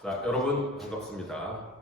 자, 여러분 반갑습니다.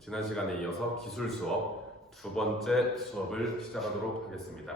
지난 시간에 이어서 기술 수업 두 번째 수업을 시작하도록 하겠습니다.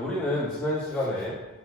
우리는 지난 시간에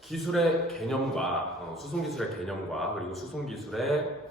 기술의 개념과 수송 기술의 개념과 그리고 수송 기술의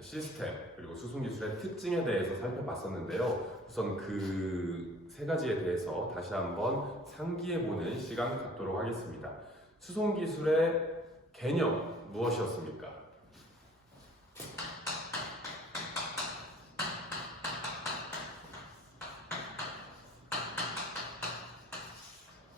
시스템 그리고 수송 기술의 특징에 대해서 살펴봤었는데요. 우선 그 세 가지에 대해서 다시 한번 상기해보는 시간 갖도록 하겠습니다. 수송 기술의 개념 무엇이었습니까?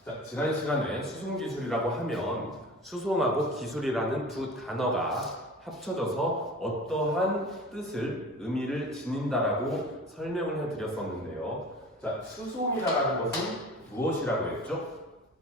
자, 지난 시간에 수송 기술이라고 하면 수송하고 기술이라는 두 단어가 합쳐져서 어떠한 뜻을 의미를 지닌다라고 설명을 해드렸었는데요. 자, 수송이라는 것은 무엇이라고 했죠?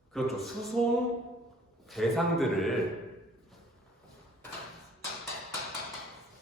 그렇죠. 수송 대상들을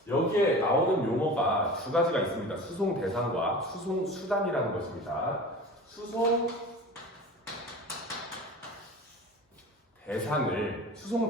여기에 나오는 용어가 두 가지가 있습니다. 수송 대상과 수송 수단이라는 것입니다. 수송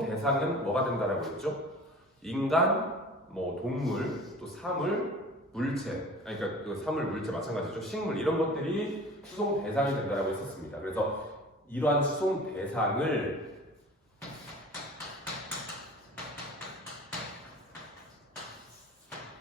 대상은 뭐가 된다라고 했죠? 인간, 동물, 또 사물, 물체, 그러니까 그 사물, 물체 마찬가지죠. 식물 이런 것들이 수송 대상이 된다라고 했었습니다. 그래서 이러한 수송 대상을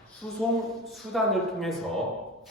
수송 수단을 통해서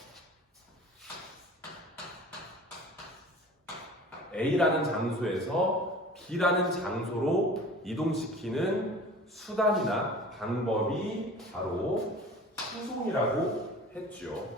A라는 장소에서 B라는 장소로 이동시키는 수단이나 방법이 바로 수송이라고 했죠.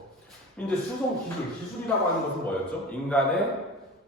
이제 수송 기술이라고 하는 것은 뭐였죠? 인간의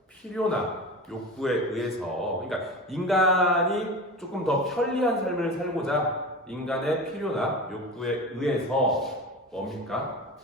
필요나 욕구에 의해서, 그러니까 인간이 조금 더 편리한 삶을 살고자 인간의 필요나 욕구에 의해서 뭡니까?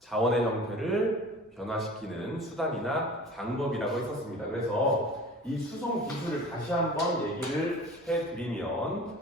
자원의 형태를 변화시키는 수단이나 방법이라고 했었습니다. 그래서 이 수송 기술을 다시 한번 얘기를 해드리면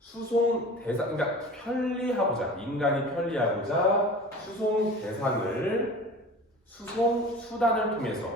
수송 대상, 그러니까 인간이 편리하고자 수송 대상을 수송 수단을 통해서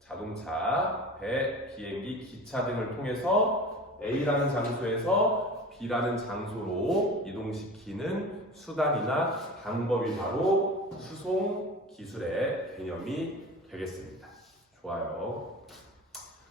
자동차, 배, 비행기, 기차 등을 통해서 A라는 장소에서 B라는 장소로 이동시키는 수단이나 방법이 바로 수송 기술의 개념이 되겠습니다. 좋아요.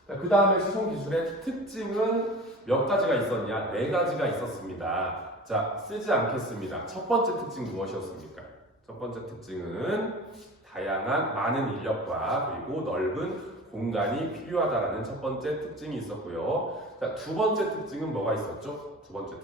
그 다음에 수송 기술의 특징은 몇 가지가 있었냐? 네 가지가 있었습니다. 자, 쓰지 않겠습니다. 첫 번째 특징 무엇이었습니까? 첫 번째 특징은 다양한 많은 인력과 그리고 넓은 공간이 필요하다라는 첫 번째 특징이 있었고요. 자, 두 번째 특징은 뭐가 있었죠? 두 번째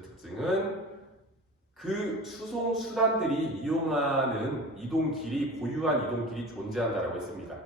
특징은 그 수송 수단들이 이용하는 이동길이 고유한 이동길이 존재한다라고 했습니다.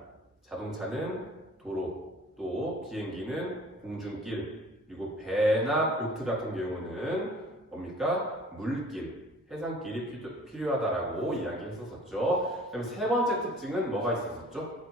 자동차는 도로, 또 비행기는 공중길, 그리고 배나 보트 같은 경우는 뭡니까? 물길, 해상길이 필요하다라고 이야기했었죠. 그다음에 세 번째 특징은 뭐가 있었죠?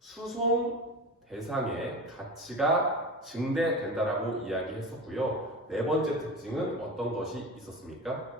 수송 대상의 가치가 증대된다라고 이야기했었고요. 네 번째 특징은 어떤 것이 있었습니까?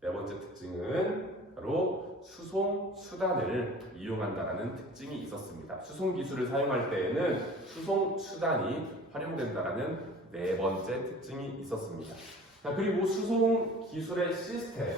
네 번째 특징은 바로 수송 수단을 이용한다라는 특징이 있었습니다. 수송 기술을 사용할 때에는 수송 수단이 활용된다라는 네 번째 특징이 있었습니다. 자, 그리고 수송 기술의 시스템.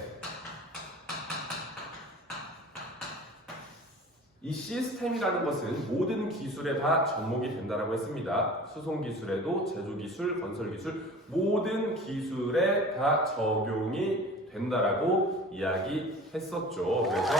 이 시스템이라는 것은 모든 기술에 다 접목이 된다라고 했습니다. 수송 기술에도 제조 기술, 건설 기술, 모든 기술에 다 적용이 된다라고 이야기했었죠. 그래서 이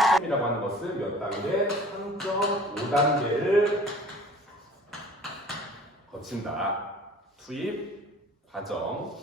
시스템이라고 하는 것은 몇 단계? 3.5단계를 거친다. 투입, 과정,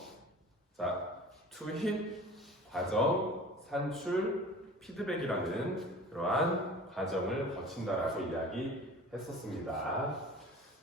산출, 피드백이라는 그러한 과정을 거친다라고 이야기했었습니다.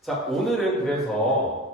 자, 오늘은 그래서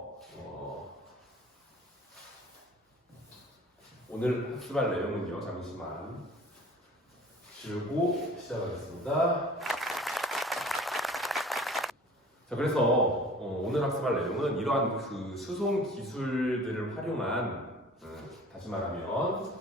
오늘 학습할 내용은요, 잠시만 지우고 시작하겠습니다. 자, 그래서 오늘 학습할 내용은 이러한 그 수송 기술들을 활용한, 다시 말하면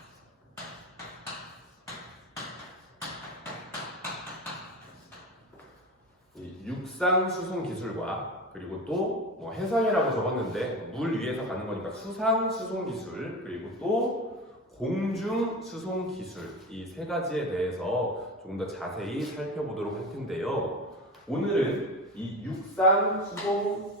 육상 수송 기술과 그리고 또 뭐 해상이라고 적었는데 물 위에서 가는 거니까 수상 수송 기술 그리고 또 공중 수송 기술 이 세 가지에 대해서 조금 더 자세히 살펴보도록 할 텐데요. 오늘은 이 육상 수송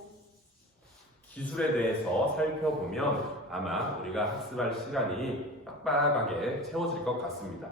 기술에 대해서 살펴보면 아마 우리가 학습할 시간이 빡빡하게 채워질 것 같습니다.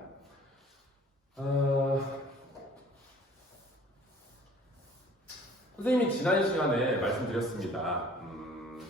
선생님이 지난 시간에 말씀드렸습니다.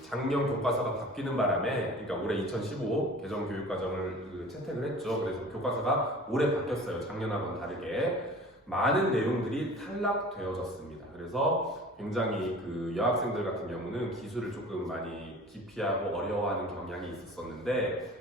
작년 교과서가 바뀌는 바람에, 그러니까 올해 2015 개정 교육과정을 채택을 했죠. 그래서 교과서가 올해 바뀌었어요. 작년하고는 다르게 많은 내용들이 탈락되어졌습니다. 그래서 굉장히 그 여학생들 같은 경우는 기술을 조금 많이 기피하고 어려워하는 경향이 있었는데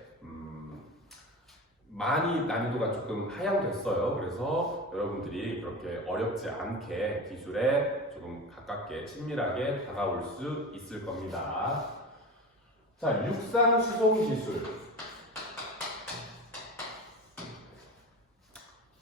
많이 난이도가 조금 하향됐어요. 그래서 여러분들이 그렇게 어렵지 않게 기술에 조금 가깝게 친밀하게 다가올 수 있을 겁니다. 자, 육상 수송 기술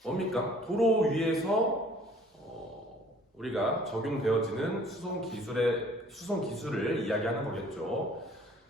뭡니까? 도로 위에서 우리가 적용되어지는 수송 기술을 이야기하는 거겠죠.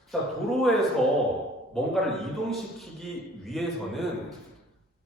자, 도로에서 뭔가를 이동시키기 위해서는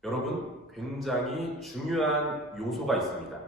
여러분 굉장히 중요한 요소가 있습니다.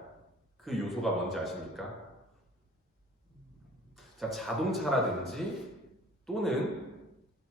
그 요소가 뭔지 아십니까? 자, 자동차라든지 또는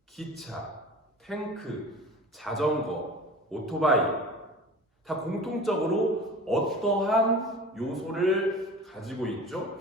기차, 탱크, 자전거, 오토바이 다 공통적으로 어떠한 요소를 가지고 있죠?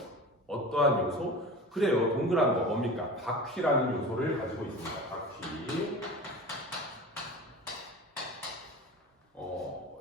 어떠한 요소? 그래요. 동그란 거 뭡니까? 바퀴라는 요소를 가지고 있습니다. 바퀴.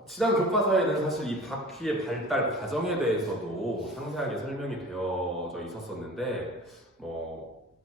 지난 교과서에는 사실 이 바퀴의 발달 과정에 대해서도 상세하게 설명이 되어져 있었었는데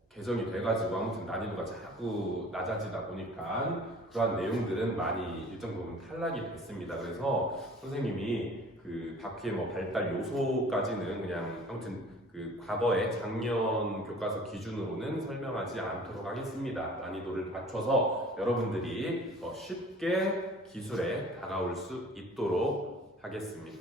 개정이 돼가지고 아무튼 난이도가 자꾸 낮아지다 보니까 그러한 내용들은 많이 일정 부분 탈락이 됐습니다. 그래서 선생님이 그 바퀴의 발달 요소까지는 그냥 아무튼 그 과거의 작년 교과서 기준으로는 설명하지 않도록 하겠습니다. 난이도를 낮춰서 여러분들이 쉽게 기술에 다가올 수 있도록 하겠습니다.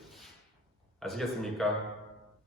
아시겠습니까?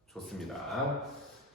좋습니다.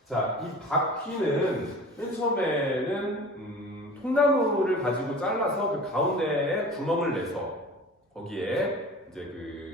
자, 이 바퀴는 맨 처음에는 통나무를 가지고 잘라서 그 가운데에 구멍을 내서 거기에 이제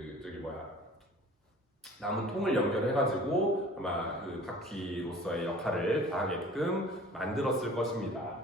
나무 통을 연결해가지고 아마 그 바퀴로서의 역할을 다하게끔 만들었을 것입니다.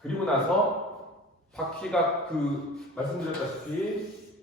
그리고 나서 바퀴가 말씀드렸다시피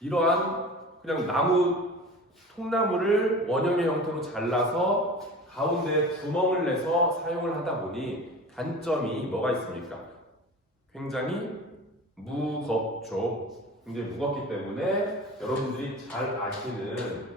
이러한 그냥 통나무를 원형의 형태로 잘라서 가운데에 구멍을 내서 사용을 하다 보니 단점이 뭐가 있습니까? 굉장히 무겁죠. 굉장히 무겁기 때문에 여러분들이 잘 아시는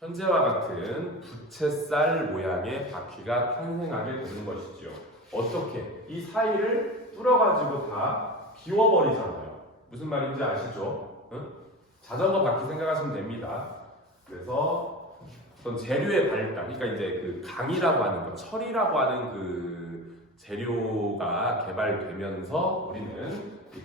현재와 같은 부채살 모양의 바퀴가 탄생하게 되는 것이죠. 어떻게? 이 사이를 뚫어가지고 다 비워버리잖아요. 무슨 말인지 아시죠? 응? 자전거 바퀴 생각하시면 됩니다. 그래서 어떤 재료의 발달, 그러니까 이제 그 강이라고 하는 거, 철이라고 하는 그 재료가 개발되면서 우리는 이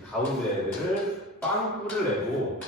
가운데를 빵꾸를 내고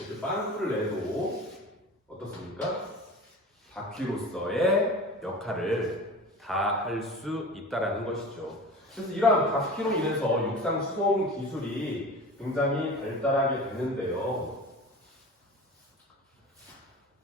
이렇게 빵꾸를 내도 어떻습니까? 바퀴로서의 역할을 다 할 수 있다라는 것이죠. 그래서 이러한 바퀴로 인해서 육상 수송 기술이 굉장히 발달하게 되는데요.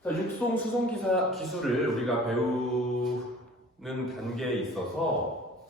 자, 육상 수송 기술을 우리가 배우는 단계에 있어서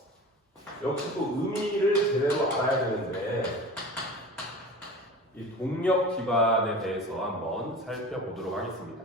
역시 또 의미를 제대로 알아야 되는데 이 동력기관에 대해서 한번 살펴보도록 하겠습니다.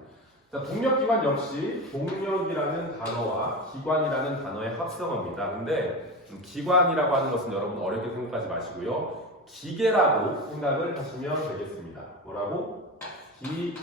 자, 동력기관 역시 동력이라는 단어와 기관이라는 단어의 합성어입니다. 근데 기관이라고 하는 것은 여러분 어렵게 생각하지 마시고요. 기계라고 생각을 하시면 되겠습니다. 뭐라고? 기계.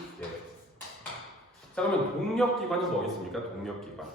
자, 그러면 동력기관은 뭐겠습니까? 동력기관.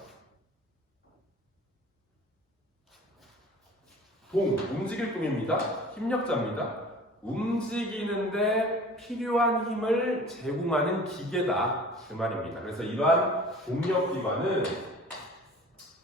움직일 동입니다. 힘력자입니다. 움직이는데 필요한 힘을 제공하는 기계다. 그 말입니다. 그래서 이러한 동력기관은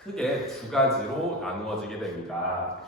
크게 두 가지로 나누어지게 됩니다.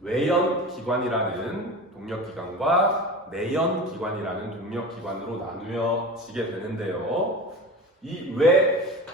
외연기관이라는 동력기관과 내연기관이라는 동력기관으로 나누어지게 되는데요. 이 외,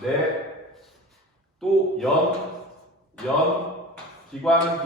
내, 또 기관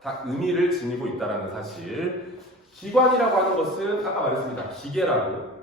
다 의미를 지니고 있다는 사실. 기관이라고 하는 것은 아까 말했습니다. 기계라고.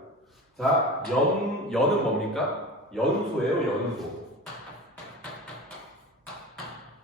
자, 연은 뭡니까? 연소예요, 연소.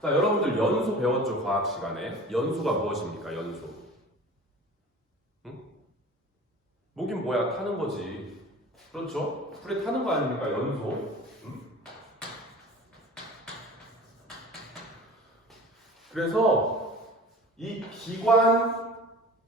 자, 여러분들 연소 배웠죠? 과학 시간에. 연소가 무엇입니까? 연소. 응? 뭐긴 뭐야? 타는 거지. 그렇죠? 불에 타는 거 아닙니까? 연소. 응? 그래서 이 기관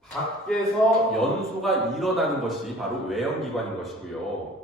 밖에서 연소가 일어나는 것이 바로 외연기관인 것이고요.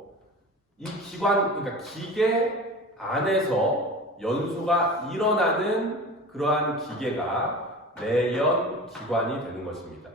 이 기관, 그러니까 기계 안에서 연소가 일어나는 그러한 기계가 내연기관이 되는 것입니다.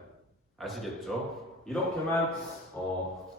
아시겠죠? 이렇게만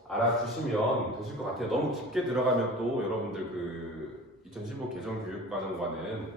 알아두시면 되실 것 같아요. 너무 깊게 들어가면 또 여러분들 그 2015 개정교육과정과는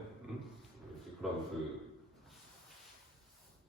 그런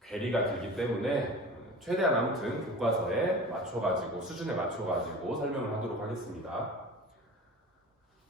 괴리가 들기 때문에 최대한 아무튼 교과서에 맞춰가지고 수준에 맞춰가지고 설명을 하도록 하겠습니다.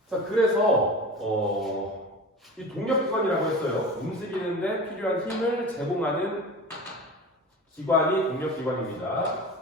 자, 그래서 이 동력기관이라고 했어요. 움직이는데 필요한 힘을 제공하는 기관이 동력기관입니다.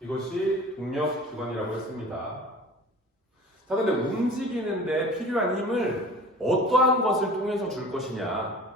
이것이 동력기관이라고 했습니다. 자, 근데 움직이는데 필요한 힘을 어떠한 것을 통해서 줄 것이냐?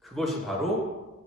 그것이 바로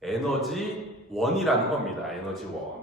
에너지원이라는 겁니다. 에너지원.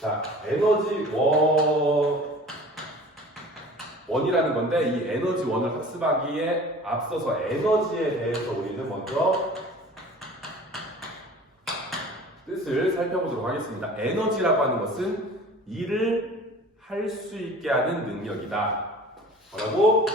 자, 에너지원이라는 건데 이 에너지원을 학습하기에 앞서서 에너지에 대해서 우리는 먼저 뜻을 살펴보도록 하겠습니다. 에너지라고 하는 것은 일을 할 수 있게 하는 능력이다. 뭐라고?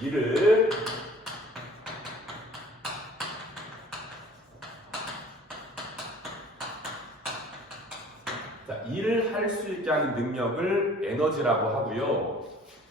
일을 할 수 있게 하는 능력을 에너지라고 하고요.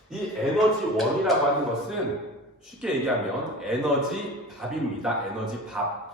이 에너지원이라고 하는 것은 쉽게 얘기하면 에너지 밥입니다. 에너지 밥.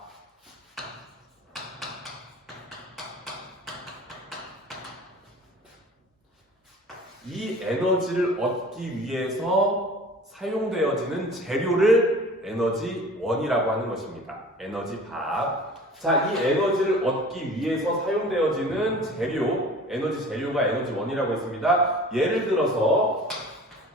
이 에너지를 얻기 위해서 사용되어지는 재료를 에너지원이라고 하는 것입니다. 에너지 밥. 자, 이 에너지를 얻기 위해서 사용되어지는 재료, 에너지 재료가 에너지원이라고 했습니다. 예를 들어서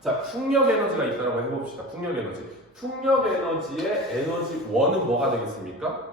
자, 풍력 에너지가 있다고 해봅시다. 풍력 에너지. 풍력 에너지의 에너지원은 뭐가 되겠습니까?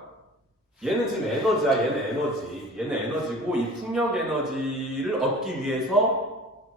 얘는 지금 에너지야. 얘는 에너지. 얘는 에너지고 이 풍력 에너지를 얻기 위해서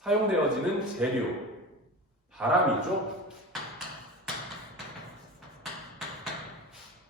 사용되어지는 재료. 바람이죠.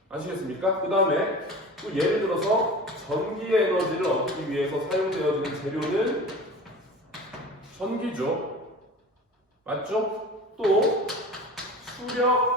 아시겠습니까? 그 다음에 또 예를 들어서 전기 에너지를 얻기 위해서 사용되어지는 재료는 전기죠. 맞죠? 또 수력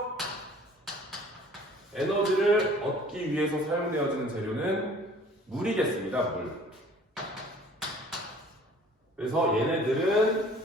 에너지를 얻기 위해서 사용되어지는 재료는 물이겠습니다. 물. 그래서 얘네들은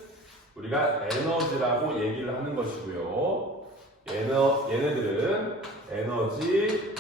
우리가 에너지라고 얘기를 하는 것이고요. 얘네들은 에너지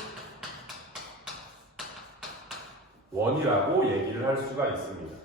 원이라고 얘기를 할 수가 있습니다.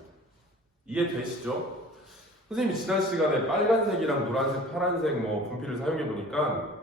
이해되시죠? 선생님이 지난 시간에 빨간색이랑 노란색, 파란색 분필을 사용해 보니까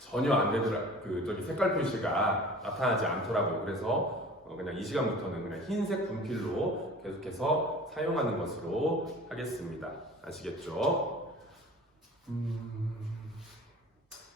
전혀 안 되더라. 저기 색깔 표시가 나타나지 않더라고요. 그래서 그냥 이 시간부터는 그냥 흰색 분필로 계속해서 사용하는 것으로 하겠습니다. 아시겠죠?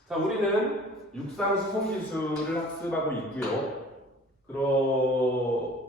자, 우리는 육상 수송 기술을 학습하고 있고요.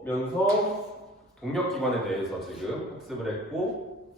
그러면서 동력기관에 대해서 지금 학습을 했고,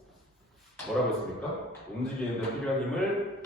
뭐라고 했습니까? 움직이는데 필요한 힘을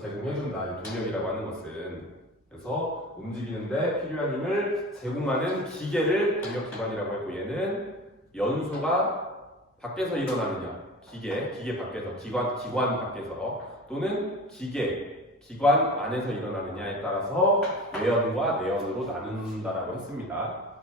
제공해준다. 이 동력이라고 하는 것은. 그래서 움직이는데 필요한 힘을 제공하는 기계를 동력기관이라고 했고, 얘는 연소가 밖에서 일어나느냐, 기계 밖에서, 기관 밖에서, 또는 기관 안에서 일어나느냐에 따라서 외연과 내연으로 나눈다라고 했습니다.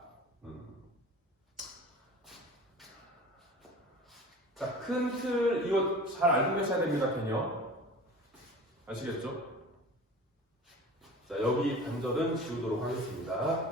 자, 큰 틀, 이거 잘 알고 계셔야 됩니다, 개념. 아시겠죠? 자, 여기 반절은 지우도록 하겠습니다.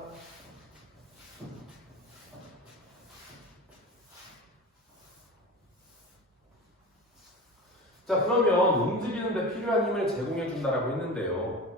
자, 그러면 움직이는데 필요한 힘을 제공해 준다라고 했는데요.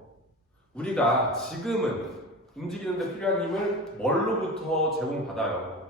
우리가 지금은 움직이는데 필요한 힘을 뭘로부터 제공받아요?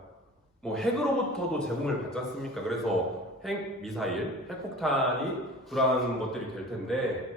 뭐 핵으로부터도 제공을 받지 않습니까? 그래서 핵 미사일, 핵폭탄이 그러한 것들이 될 텐데,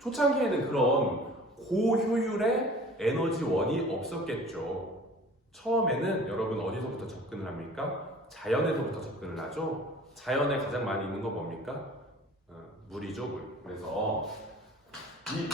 초창기에는 그런 고효율의 에너지원이 없었겠죠. 처음에는 여러분 어디서부터 접근을 합니까? 자연에서부터 접근을 하죠. 자연에 가장 많이 있는 거 뭡니까? 물이죠, 물. 그래서 이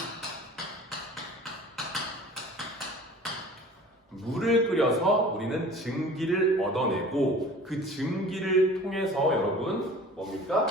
물을 끓여서 우리는 증기를 얻어내고, 그 증기를 통해서 여러분 뭡니까?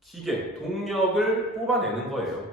기계, 동력을 뽑아내는 거예요.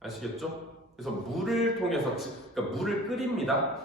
아시겠죠? 그래서 물을 통해서, 그러니까 물을 끓입니다.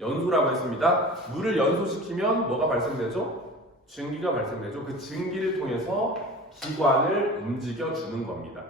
연소라고 했습니다. 물을 연소시키면 뭐가 발생되죠? 증기가 발생되죠. 그 증기를 통해서 기관을 움직여주는 겁니다.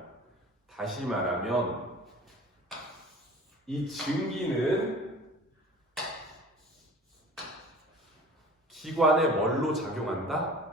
다시 말하면 이 증기는 기관에 뭘로 작용한다?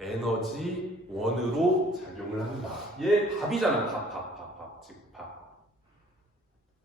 에너지원으로 작용을 한다. 얘 밥이잖아. 밥. 지금 밥.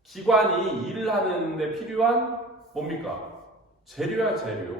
기관이 일을 하는데 필요한 뭡니까? 재료야, 재료.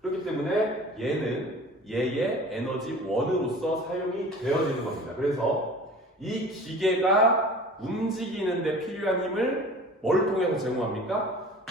그렇기 때문에 얘의 에너지원으로서 사용이 되어지는 겁니다. 그래서 이 기계가 움직이는데 필요한 힘을 뭘 통해서 제공합니까?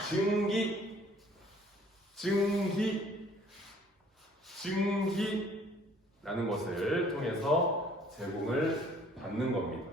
증기라는 것을 통해서 제공을 받는 겁니다.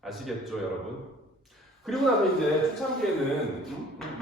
아시겠죠, 여러분? 그리고 나서 이제 초창기에는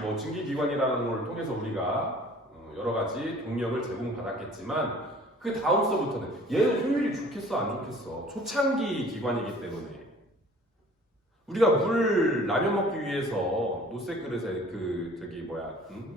뭐 증기기관이라는 걸 통해서 우리가 여러 가지 동력을 제공받았겠지만, 그 다음서부터는 얘는 효율이 좋겠어, 안 좋겠어? 초창기 기관이기 때문에 우리가 물 라면 먹기 위해서 노쇠 그릇에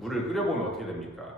물을 끓여보면 어떻게 됩니까?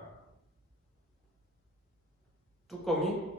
뚜껑이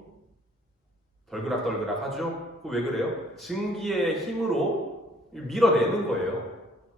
덜그락덜그락 하죠? 그거 왜 그래요? 증기의 힘으로 밀어내는 거예요.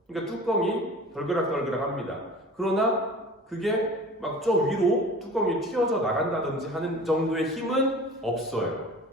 그러니까 뚜껑이 덜그락덜그락 합니다. 그러나 그게 막 저 위로 뚜껑이 튀어져 나간다든지 하는 정도의 힘은 없어요.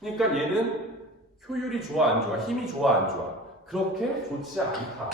그러니까 얘는 효율이 좋아, 안 좋아? 힘이 좋아, 안 좋아? 그렇게 좋지 않다.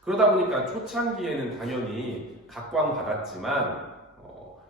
그러다 보니까 초창기에는 당연히 각광받았지만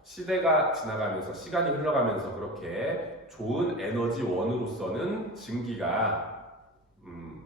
시대가 지나가면서, 시간이 흘러가면서 그렇게 좋은 에너지원으로서는 증기가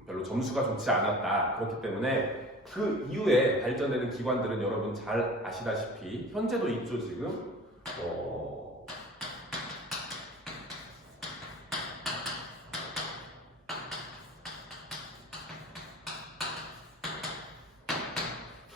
별로 점수가 좋지 않았다. 그렇기 때문에 그 이후에 발전되는 기관들은 여러분 잘 아시다시피 현재도 있죠. 지금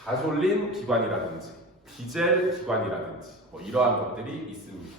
가솔린 기관이라든지 디젤 기관이라든지 이러한 것들이 있습니다.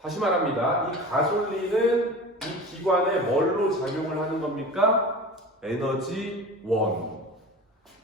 다시 말합니다. 이 가솔린은 이 기관에 뭘로 작용을 하는 겁니까? 에너지원.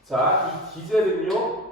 자, 이 디젤은요,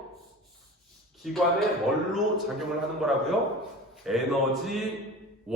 기관에 뭘로 작용을 하는 거라고요? 에너지원.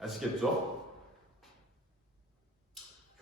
아시겠죠?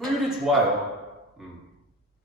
효율이 좋아요.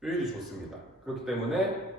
효율이 좋습니다. 그렇기 때문에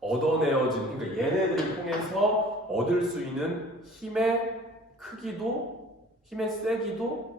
얻어내어진, 그러니까 얘네들을 통해서 얻을 수 있는 힘의 크기도, 힘의 세기도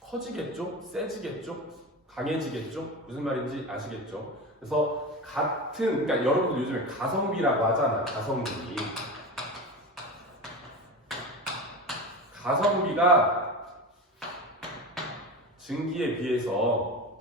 커지겠죠? 세지겠죠? 강해지겠죠? 무슨 말인지 아시겠죠? 그래서 그러니까 여러분들 요즘에 가성비라고 하잖아. 가성비가 증기에 비해서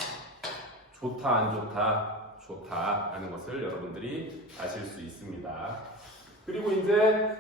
좋다, 안 좋다? 좋다라는 것을 여러분들이 아실 수 있습니다. 그리고 이제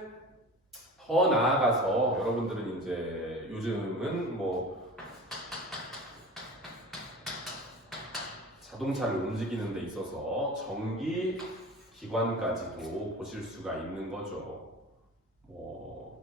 더 나아가서 여러분들은 이제 요즘은 뭐 자동차를 움직이는 데 있어서 전기 기관까지도 보실 수가 있는 거죠.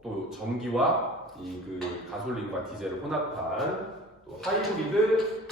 또 전기와 이 그 가솔린과 디젤을 혼합한 또 하이브리드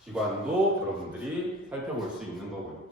기관도 여러분들이 살펴볼 수 있는 거고요.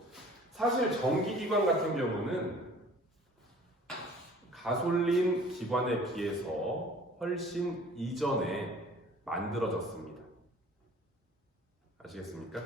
사실 전기기관 같은 경우는 가솔린 기관에 비해서 훨씬 이전에 만들어졌습니다. 아시겠습니까?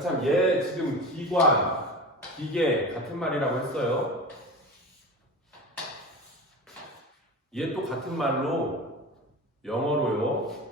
참, 얘 지금 기관, 기계 같은 말이라고 했어요. 얘 또 같은 말로 영어로요.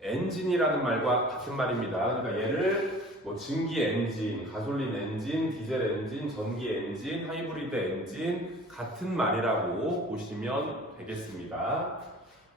엔진이라는 말과 같은 말입니다. 그러니까 얘를 뭐 증기 엔진, 가솔린 엔진, 디젤 엔진, 전기 엔진, 하이브리드 엔진 같은 말이라고 보시면 되겠습니다.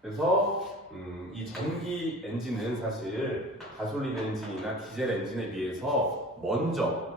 그래서 이 전기 엔진은 사실 가솔린 엔진이나 디젤 엔진에 비해서 먼저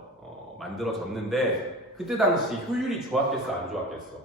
만들어졌는데 그때 당시 효율이 좋았겠어, 안 좋았겠어?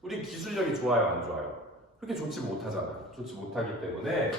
우리 기술력이 좋아요, 안 좋아요? 그렇게 좋지 못하잖아. 좋지 못하기 때문에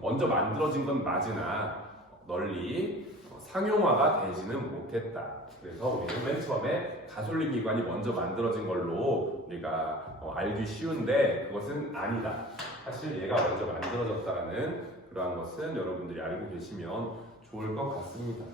먼저 만들어진 건 맞으나 널리 상용화가 되지는 못했다. 그래서 우리는 맨 처음에 가솔린 기관이 먼저 만들어진 걸로 우리가 알기 쉬운데 그것은 아니다. 사실 얘가 먼저 만들어졌다는 그러한 것은 여러분들이 알고 계시면 좋을 것 같습니다.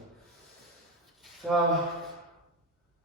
자,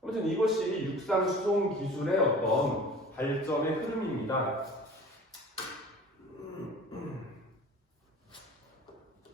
아무튼 이것이 육상 수송 기술의 어떤 발전의 흐름입니다.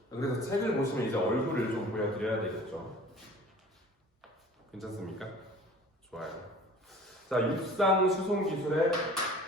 그래서 책을 보시면 이제 얼굴을 좀 보여드려야 되겠죠. 괜찮습니까? 좋아요. 자, 육상 수송 기술의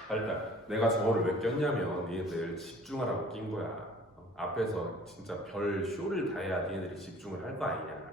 발달. 내가 저거를 왜 꼈냐면 얘네들 집중하라고 낀 거야. 앞에서 진짜 별 쇼를 다 해야 얘네들이 집중을 할 거 아니냐.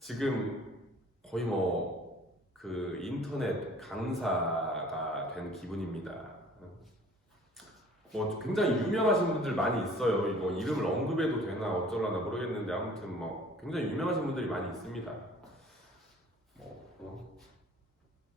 지금 거의 뭐 그 인터넷 강사가 된 기분입니다. 뭐 굉장히 유명하신 분들 많이 있어요. 이거 이름을 언급해도 되나 어쩌려나 모르겠는데 아무튼 뭐 굉장히 유명하신 분들이 많이 있습니다.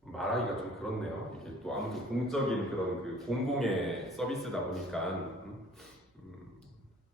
말하기가 좀 그렇네요. 이게 또 아무튼 공적인 그런 그 공공의 서비스다 보니까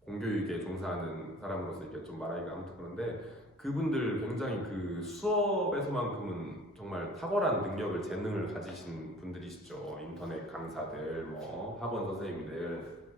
공교육에 종사하는 사람으로서 이게 좀 말하기가 아무튼 그런데 그분들 굉장히 그 수업에서만큼은 정말 탁월한 능력을 재능을 가지신 분들이시죠. 인터넷 강사들, 뭐 학원 선생님들.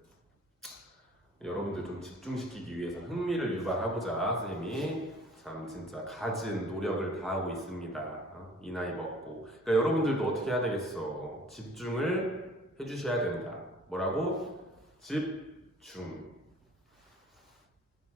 여러분들 좀 집중시키기 위해서 흥미를 유발하고자 선생님이 참 진짜 갖은 노력을 다하고 있습니다. 이 나이 먹고. 그러니까 여러분들도 어떻게 해야 되겠어? 집중을 해주셔야 된다. 뭐라고? 집중.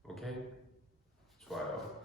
오케이? 좋아요.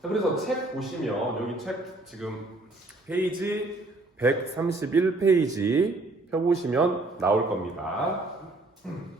자, 그래서 책 보시면 여기 책 지금 페이지 131페이지 펴보시면 나올 겁니다. 한번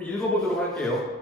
읽어보도록 할게요.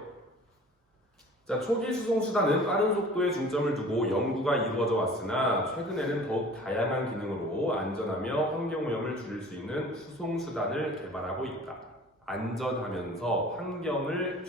자, 초기 수송 수단은 빠른 속도에 중점을 두고 연구가 이루어져 왔으나 최근에는 더욱 다양한 기능으로 안전하며 환경 오염을 줄일 수 있는 수송 수단을 개발하고 있다. 안전하면서 환경 오염을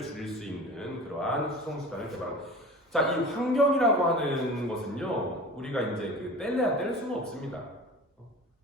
줄일 수 있는 그러한 수송 수단을 개발하고. 자, 이 환경이라고 하는 것은요, 우리가 이제 그 뗄래야 뗄 수가 없습니다.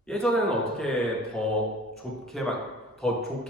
예전에는 어떻게 더 좋게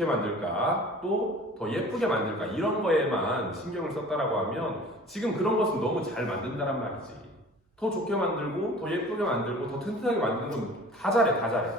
만들까, 또 더 예쁘게 만들까, 이런 거에만 신경을 썼다라고 하면 지금 그런 것은 너무 잘 만든다란 말이지. 더 좋게 만들고, 더 예쁘게 만들고, 더 튼튼하게 만드는 건 다 잘해, 다 잘해.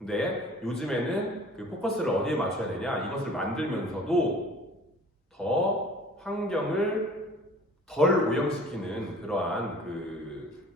근데 요즘에는 그 포커스를 어디에 맞춰야 되냐, 이것을 만들면서도 더 환경을 덜 오염시키는 그러한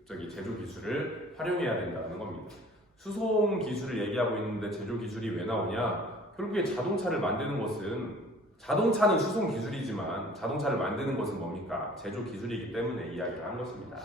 제조 기술을 활용해야 된다는 겁니다. 수송 기술을 얘기하고 있는데 제조 기술이 왜 나오냐? 결국에 자동차를 만드는 것은, 자동차는 수송 기술이지만 자동차를 만드는 것은 뭡니까? 제조 기술이기 때문에 이야기를 한 것입니다.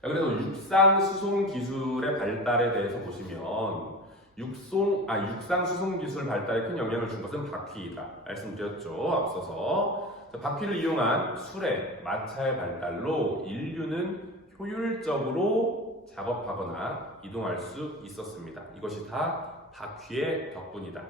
그래서 육상 수송 기술의 발달에 대해서 보시면 육상 수송 기술 발달에 큰 영향을 준 것은 바퀴이다. 말씀드렸죠. 앞서서. 자, 바퀴를 이용한 수레, 마차의 발달로 인류는 효율적으로 작업하거나 이동할 수 있었습니다. 이것이 다 바퀴의 덕분이다.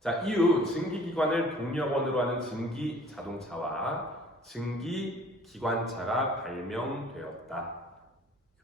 자, 이후 증기기관을 동력원으로 하는 증기자동차와 증기기관차가 발명되었다.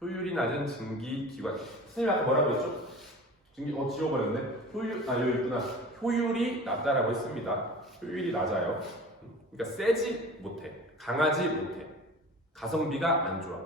효율이 낮은 증기기관. 선생님 아까 뭐라고 했죠? 지워버렸네. 여기 있구나. 효율이 낮다라고 했습니다. 효율이 낮아요. 그러니까 세지 못해. 강하지 못해. 가성비가 안 좋아.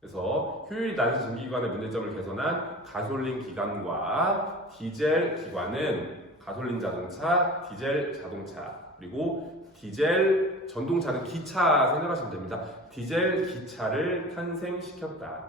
그래서 효율이 낮은 증기기관의 문제점을 개선한 가솔린 기관과 디젤 기관은 가솔린 자동차, 디젤 자동차, 그리고 디젤 전동차는 기차 생각하시면 됩니다. 디젤 기차를 탄생시켰다.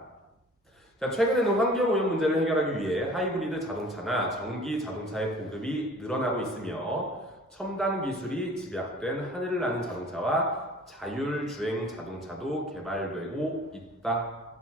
자, 최근에는 환경오염 문제를 해결하기 위해 하이브리드 자동차나 전기 자동차의 보급이 늘어나고 있으며 첨단 기술이 집약된 하늘을 나는 자동차와 자율주행 자동차도 개발되고 있다.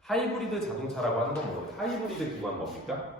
하이브리드 자동차라고 하는 건 뭐예요? 하이브리드 기관 뭡니까?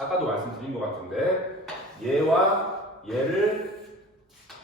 아까도 말씀드린 것 같은데 얘와 얘를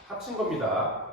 합친 겁니다.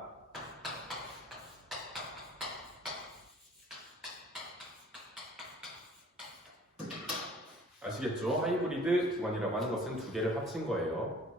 아시겠죠? 하이브리드 기관이라고 하는 것은 두 개를 합친 거예요.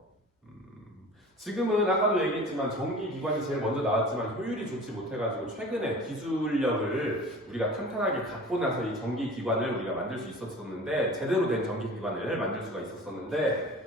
지금은 아까도 얘기했지만 전기 기관이 제일 먼저 나왔지만 효율이 좋지 못해가지고 최근에 기술력을 우리가 탄탄하게 갖고 나서 이 전기 기관을 우리가 만들 수 있었었는데 제대로 된 전기 기관을 만들 수가 있었었는데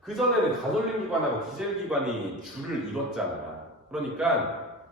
그 전에는 가솔린 기관하고 디젤 기관이 줄을 이뤘잖아. 그러니까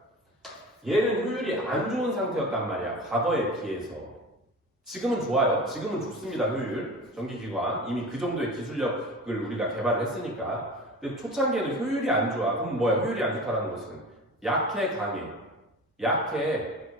얘는 효율이 안 좋은 상태였단 말이야. 과거에 비해서. 지금은 좋아요. 지금은 좋습니다. 효율. 전기 기관 이미 그 정도의 기술력을 우리가 개발을 했으니까. 근데 초창기에는 효율이 안 좋아. 그럼 뭐야? 효율이 안 좋다라는 것은 약해, 강해. 약해.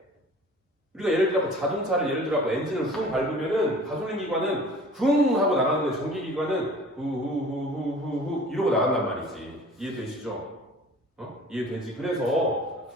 우리가 예를 들어 자동차를 예를 들어 엔진을 훅 밟으면은 가솔린 기관은 훅 하고 나가는데 전기 기관은 후후후후후후 이러고 나간단 말이지. 이해되시죠? 이해되지? 그래서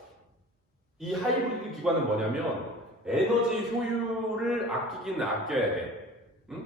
이 하이브리드 기관은 뭐냐면 에너지 효율을 아끼긴 아껴야 돼. 응?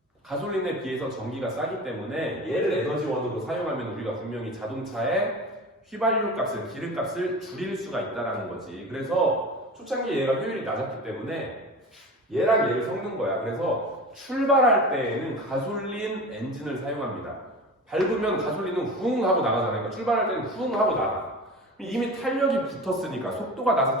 가솔린에 비해서 전기가 싸기 때문에 얘를 에너지원으로 사용하면 우리가 분명히 자동차의 휘발유 값을, 기름값을 줄일 수가 있다는 거지. 그래서 초창기에 얘가 효율이 낮았기 때문에 얘랑 얘를 섞는 거야. 그래서 출발할 때에는 가솔린 엔진을 사용합니다. 밟으면 가솔린은 훅 하고 나가잖아요. 그러니까 출발할 때는 훅 하고 나가. 이미 탄력이 붙었으니까, 속도가 나서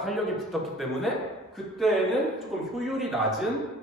탄력이 붙었기 때문에 그때는 조금 효율이 낮은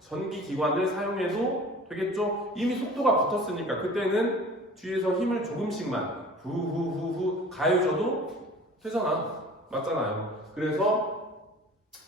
전기 기관을 사용해도 되겠죠? 이미 속도가 붙었으니까 그때는 뒤에서 힘을 조금씩만 후후후후 가해줘도 되잖아. 맞잖아요. 그래서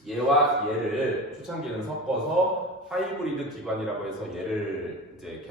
얘와 얘를 초창기에는 섞어서 하이브리드 기관이라고 해서 얘를 이제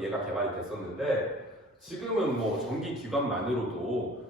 얘가 개발이 됐었는데 지금은 뭐 전기 기관만으로도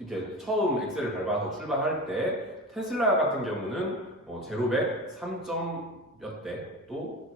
이렇게 처음 엑셀을 밟아서 출발할 때 테슬라 같은 경우는 제로백 3. 몇 대, 또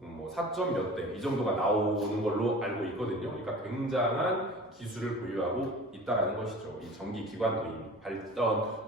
뭐 4점 몇 대 이 정도가 나오는 걸로 알고 있거든요. 그러니까 굉장한 기술을 보유하고 있다라는 것이죠. 이 전기 기관도 이미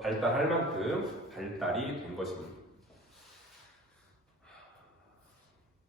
발달할 만큼 발달이 된 것입니다.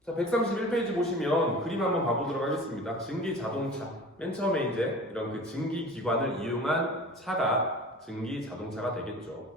자, 131페이지 보시면 그림 한번 봐보도록 하겠습니다. 증기 자동차. 맨 처음에 이제 이런 그 증기 기관을 이용한 차가 증기 자동차가 되겠죠.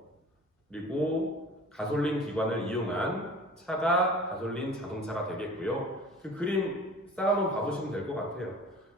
그리고 가솔린 기관을 이용한 차가 가솔린 자동차가 되겠고요. 그 그림 싹 한번 봐보시면 될 것 같아요.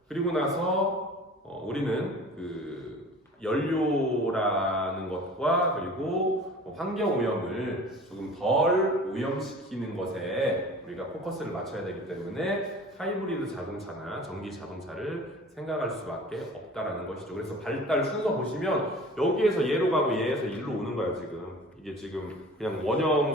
그리고 나서 우리는 그 연료라는 것과 그리고 환경 오염을 조금 덜 오염시키는 것에 우리가 포커스를 맞춰야 되기 때문에 하이브리드 자동차나 전기 자동차를 생각할 수밖에 없다라는 것이죠. 그래서 발달 순서 보시면 여기에서 얘로 가고 얘에서 일로 오는 거예요. 지금 이게 지금 그냥 원형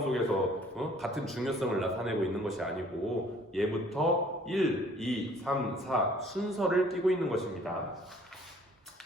속에서 같은 중요성을 나타내고 있는 것이 아니고 얘부터 1, 2, 3, 4 순서를 띄고 있는 것입니다.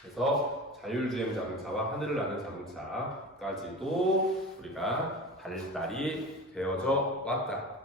그래서 자율주행 자동차와 하늘을 나는 자동차까지도 우리가 발달이 되어져 왔다.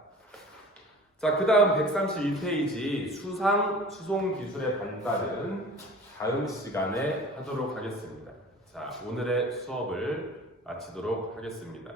자, 그 다음 131페이지 수송 기술의 발달은 다음 시간에 하도록 하겠습니다. 자, 오늘의 수업을 마치도록 하겠습니다.